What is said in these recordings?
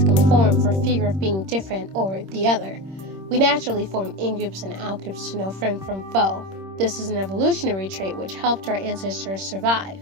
to conform for fear of being different or the other. We naturally form in-groups and out-groups to know friend from foe. This is an evolutionary trait which helped our ancestors survive.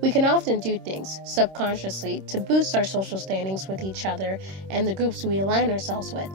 We can often do things, subconsciously, to boost our social standings with each other and the groups we align ourselves with.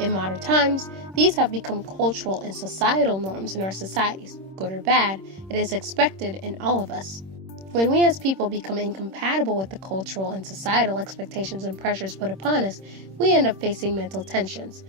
In modern times, these have become cultural and societal norms in our societies. Good or bad, it is expected in all of us. When we as people become incompatible with the cultural and societal expectations and pressures put upon us, we end up facing mental tensions.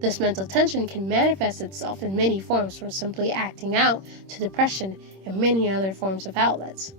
This mental tension can manifest itself in many forms, from simply acting out to depression and many other forms of outlets.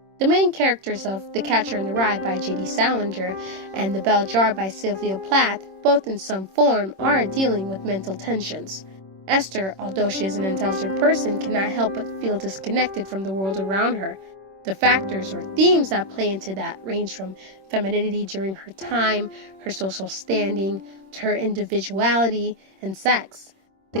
The main characters of The Catcher in the Rye by J.D. Salinger and The Bell Jar by Sylvia Plath, both in some form, are dealing with mental tensions. Esther, although she is an intelligent person, cannot help but feel disconnected from the world around her. The factors or themes that play into that range from femininity during her time, her social standing, to her individuality, and sex. The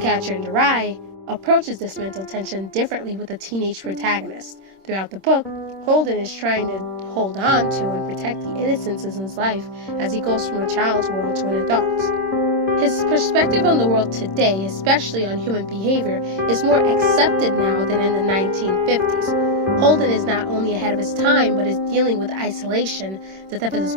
Catcher in the Rye approaches this mental tension differently with a teenage protagonist. Throughout the book, Holden is trying to hold on to and protect the innocences in his life as he goes from a child's world to an adult. His perspective on the world today, especially on human behavior, is more accepted now than in the 1950s. Holden is not only ahead of his time, but is dealing with isolation, the death of his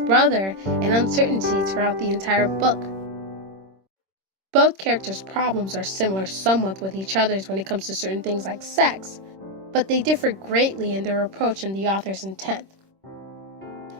brother, and uncertainty throughout the entire book. Both characters' problems are similar somewhat with each other's when it comes to certain things like sex, but they differ greatly in their approach and the author's intent.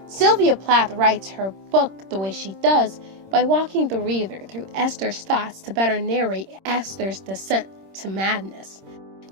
Sylvia Plath writes her book the way she does by walking the reader through Esther's thoughts to better narrate Esther's descent to madness.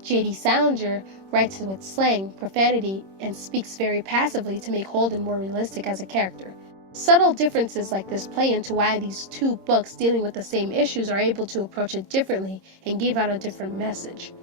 J.D. Salinger writes with slang, profanity, and speaks very passively to make Holden more realistic as a character. Subtle differences like this play into why these two books dealing with the same issues are able to approach it differently and give out a different message.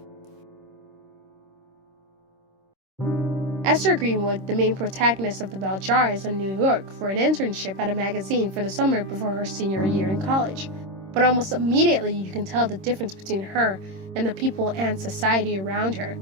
Esther Greenwood, the main protagonist of The Bell Jar, is in New York for an internship at a magazine for the summer before her senior year in college. But almost immediately you can tell the difference between her and the people and society around her.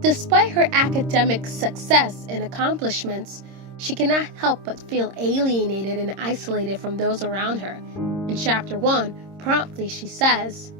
Despite her academic success and accomplishments, she cannot help but feel alienated and isolated from those around her. In chapter 1, promptly she says,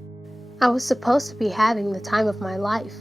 "I was supposed to be having the time of my life.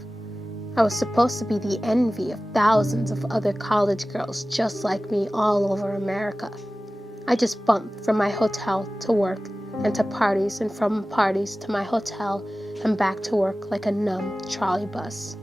I was supposed to be the envy of thousands of other college girls just like me all over America. I just bumped from my hotel to work and to parties, and from parties to my hotel and back to work like a numb trolley bus."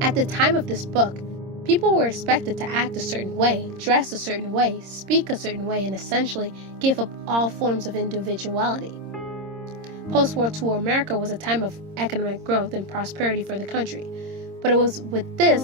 At the time of this book, people were expected to act a certain way, dress a certain way, speak a certain way, and essentially give up all forms of individuality. Post-World War America was a time of economic growth and prosperity for the country, but it was with this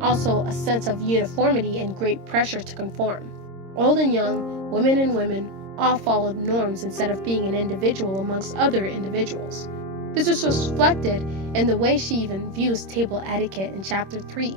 also a sense of uniformity and great pressure to conform. Old and young, women and women, all followed norms instead of being an individual amongst other individuals. This is reflected in the way she even views table etiquette in chapter 3.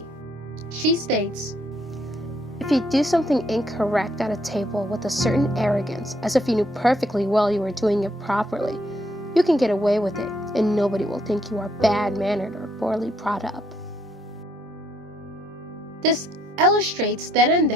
She states, "If you do something incorrect at a table with a certain arrogance, as if you knew perfectly well you were doing it properly, you can get away with it, and nobody will think you are bad-mannered or poorly brought up." This illustrates then and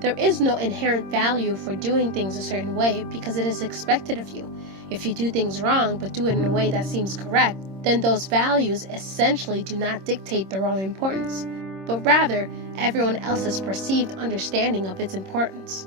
there is no inherent value for doing things a certain way because it is expected of you. If you do things wrong but do it in a way that seems correct, then those values essentially do not dictate their own importance, but rather everyone else's perceived understanding of its importance.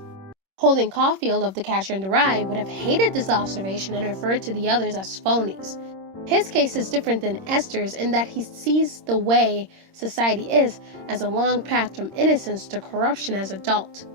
Holden Caulfield of The Catcher in the Rye would have hated this observation and referred to the others as phonies. His case is different than Esther's in that he sees the way society is as a long path from innocence to corruption as adult.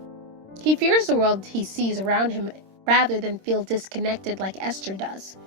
He fears the world he sees around him rather than feel disconnected like Esther does.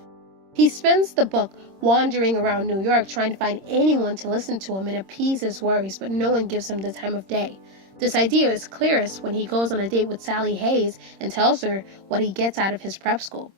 He spends the book wandering around New York trying to find anyone to listen to him and appease his worries, but no one gives him the time of day. This idea is clearest when he goes on a date with Sally Hayes and tells her what he gets out of his prep school.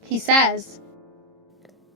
He says,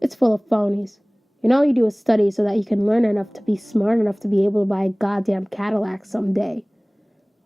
"It's full of phonies, and all you do is study so that you can learn enough to be smart enough to be able to buy a goddamn Cadillac someday.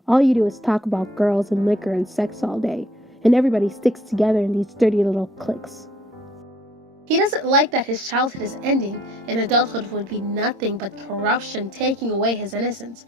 All you do is talk about girls and liquor and sex all day, and everybody sticks together in these dirty little cliques." He doesn't like that his childhood is ending and adulthood would be nothing but corruption taking away his innocence.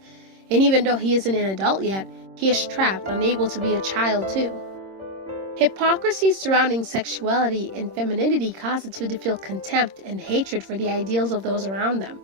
And even though he isn't an adult yet, he is trapped, unable to be a child too. Hypocrisy surrounding sexuality and femininity causes the two to feel contempt and hatred for the ideals of those around them.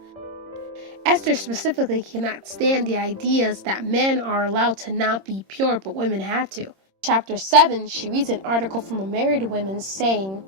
Esther specifically cannot stand the ideas that men are allowed to not be pure, but women had to. Chapter 7, she reads an article from a married woman saying,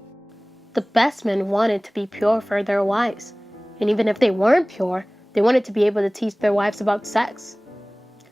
"The best men wanted to be pure for their wives, and even if they weren't pure, they wanted to be able to teach their wives about sex.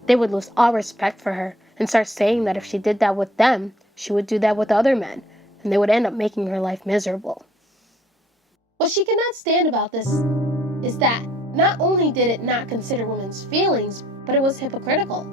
They would lose all respect for her and start saying that if she did that with them, she would do that with other men, and they would end up making her life miserable." What she cannot stand about this is that not only did it not consider women's feelings, but it was hypocritical.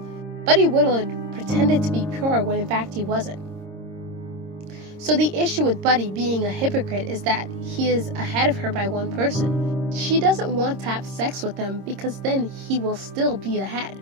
Buddy Woodward pretended to be pure when in fact he wasn't. So the issue with Buddy being a hypocrite is that he is ahead of her by one person. She doesn't want to have sex with him because then he will still be ahead.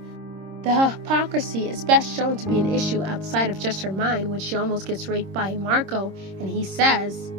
The hypocrisy is best shown to be an issue outside of just her mind when she almost gets raped by Marco and he says,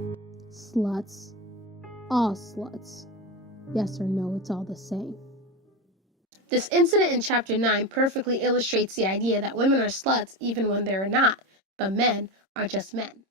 "Sluts. All sluts. Yes or no, it's all the same." This incident in Chapter 9 perfectly illustrates the idea that women are sluts even when they're not, but men are just men.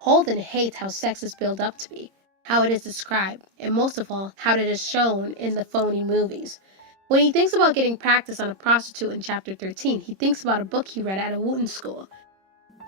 Holden hates how sex is built up to be, how it is described, and most of all, how it is shown in the phony movies. When he thinks about getting practice on a prostitute in Chapter 13, he thinks about a book he read at a Wooten school.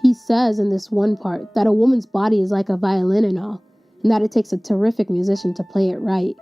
He says in this one part that a woman's body is like a violin and all, and that it takes a terrific musician to play it right.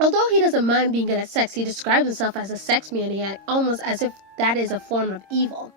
Although he doesn't mind being good at sex, he describes himself as a sex maniac, almost as if that is a form of evil.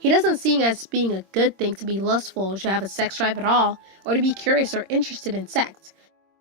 He doesn't see it as being a good thing to be lustful or to have a sex drive at all, or to be curious or interested in sex.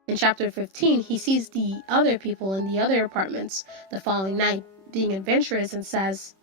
In Chapter 15, he sees the other people in the other apartments the following night being adventurous and says,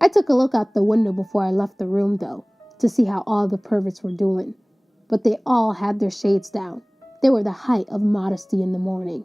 "I took a look out the window before I left the room, though, to see how all the perverts were doing. But they all had their shades down. They were the height of modesty in the morning."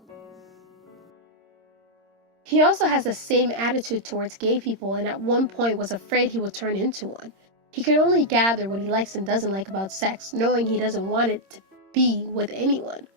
He also has the same attitude towards gay people and at one point was afraid he would turn into one. He can only gather what he likes and doesn't like about sex, knowing he doesn't want it to be with anyone.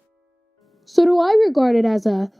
"So do I regard it as a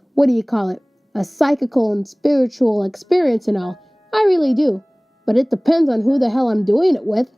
psychical and spiritual experience and all? I really do. But it depends on who the hell I'm doing it with."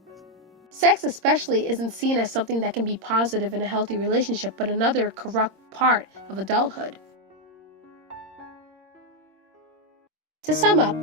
Sex especially isn't seen as something that can be positive in a healthy relationship, but another corrupt part of adulthood. To sum up,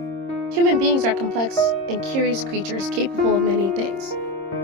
human beings are complex and curious creatures capable of many things.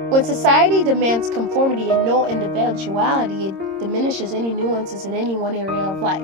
When society demands conformity and no individuality, it diminishes any nuances in any one area of life.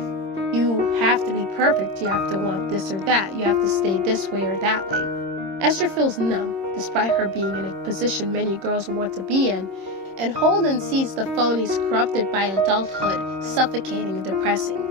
You have to be perfect, you have to want this or that, you have to stay this way or that way. Esther feels numb, despite her being in a position many girls want to be in, and Holden sees the phonies corrupted by adulthood, suffocating and depressing.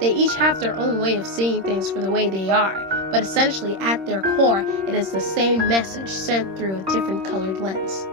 They each have their own way of seeing things for the way they are, but essentially at their core, it is the same message sent through a different colored lens.